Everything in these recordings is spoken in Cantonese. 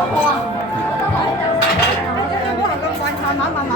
好啊，唔好行咁快，慢慢慢慢。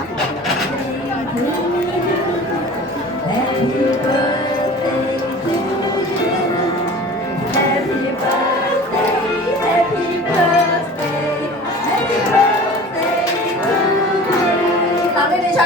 嗱，你哋唱。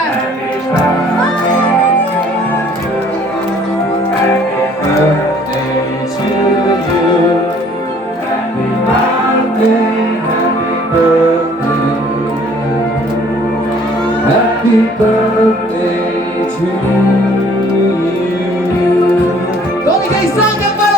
Happy birthday to you。恭喜你生日快樂！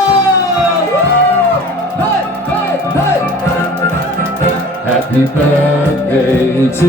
嘿嘿嘿 Happy birthday to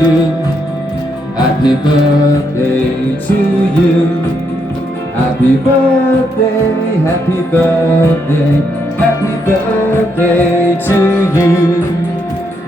you。Happy birthday to you。Happy birthday, happy birthday, happy birthday to you.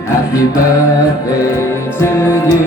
Happy birthday to you.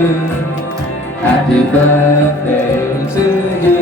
Happy birthday to you.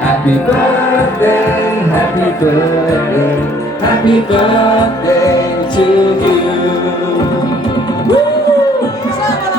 Happy birthday, happy birthday, happy birthday to you. Woo! 生日快樂！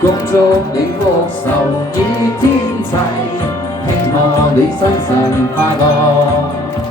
恭祝你福壽與天齊，希望你生辰快樂。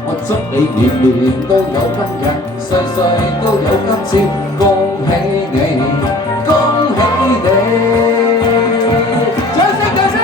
我祝你年年都有今日，歲歲都有今朝，恭喜你，恭喜你！掌聲掌聲！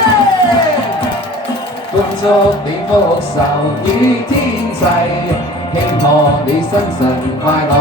恭祝你福壽與天齊，希望你生辰快樂。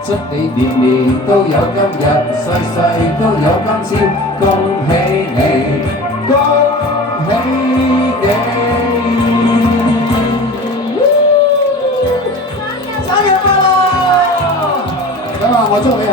祝你年年都有今日，歲歲都有今朝，恭喜你，恭喜你！生日快樂！咁啊，我祝你嚇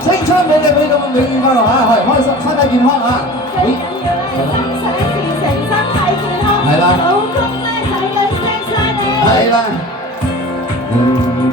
青春美麗美咁永遠快樂嚇，係開心，身體健康嚇。最緊要咧，心想事成，身體健康。係啦。老公咧睇緊聲聲你。係啦。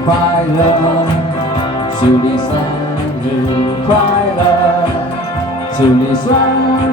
快樂。祝你生日快樂，祝你生日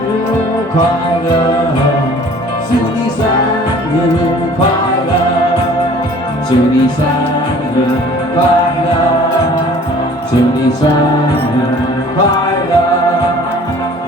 快樂，祝你生日快樂，祝你生日快樂，祝你生日快樂，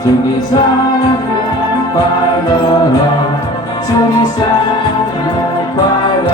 祝你生日快樂，祝你生日快樂。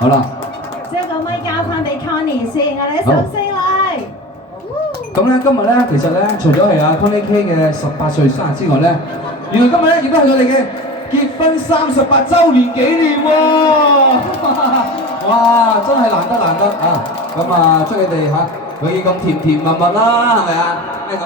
好啦，將個咪交翻俾 Connie 先，我哋一首先嚟。咁咧今日咧，其實咧，除咗係阿 Connie K 嘅18歲生日之外咧，原來今日咧亦都係佢哋嘅結婚38週年紀念喎！哇，真係難得啊！咁啊，祝你哋嚇永遠咁甜甜蜜蜜啦，係咪啊？咩咁？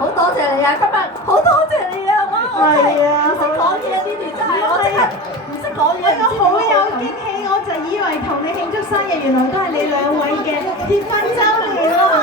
好多謝你啊！今日好多謝你啊！我真係唔識講嘢，呢段真係我真係唔識講嘢，我好有驚喜，我就以為同你慶祝生日，原來都係你兩位嘅結婚週年啊嘛！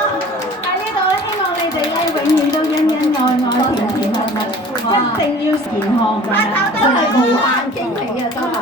喺呢度咧，希望你哋咧永遠都恩恩愛愛、甜甜蜜蜜，一定要健康㗎！真係無限驚喜啊！真係，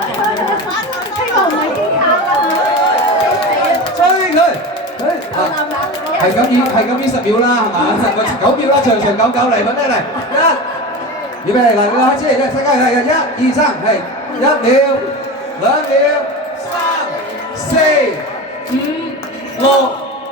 希望唔係驚嚇啦嚇！追佢！係咁20秒啦，係嘛？9秒啦，長長久久嚟，揾嚟，預備嚟，開始嚟，大家係1、2、3，係1秒、2秒、3、4、5、6、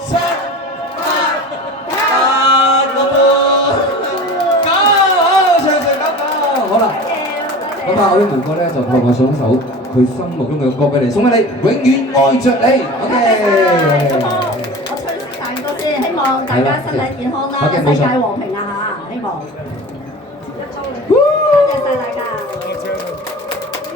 7、8、9，好，長長久久，好啦。咁啊，我啲梅哥咧就透過送一首佢心目中嘅歌俾你，送俾你，永遠愛着你。OK。希望大家身體健康啦，世界和平啊嚇！希望多謝曬大家，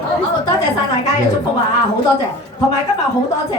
好多謝曬大家嘅祝福啊！好多謝，同埋今日好多謝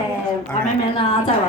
阿明明啦，即係話。